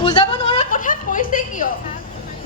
বুজাব নোৱাৰা কথা কৈছে কিয়?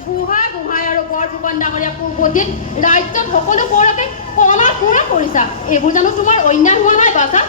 বুঢ়া গোহাঁই আৰু বৰফুকন ডাঙৰীয়া পূৰ্বতীত ৰাজ্যত সকলো পৰকে কণা কুৰা কৰিছা। এইবোৰ জানো তোমাৰ অন্যায় হোৱা নাই বাছা?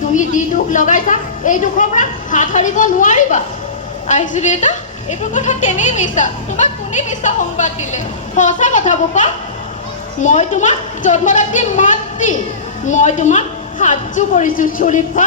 তুমি যি দুখ লগাইছা এই দুখৰ পৰা হাত সাৰিব নোৱাৰিবা। আইজু দেউতা, এইবোৰ কথা তেনেই মিছা। তোমাক কোনে মিছা সংবাদ দিলে? সঁচা কথা বোপা। মই তোমাক জন্মদাত্ৰী মাতৃ। মই তোমাক সাহায্য কৰিছোঁ চুলিফা।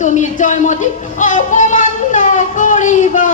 তুমি জয়মতীক অপমান নকৰিবা।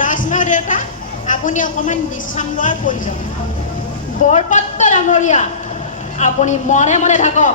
ৰাজমাও দেউতা, আপুনি অকণমান বিশ্ৰাম লোৱাৰ প্ৰয়োজন। বৰপাত্ৰ ডাঙৰীয়া, আপুনি মনে মনে থাকক।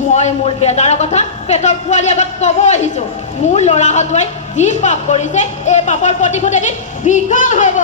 মই মোৰ বেজাৰৰ কথা পেটৰ পোৱালি আগত ক'ব আহিছোঁ। মোৰ ল'ৰা হতুৱাই যি পাপ কৰিছে এই পাপৰ প্ৰতিশোধ এদিন বিকল হ'ব।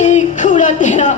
এই খুৰা তেৰা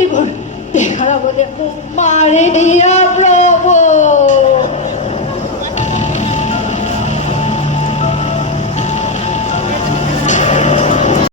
এইবোৰ দেখাৰ আগতে মোক মাৰি দিয়া প্ৰভু।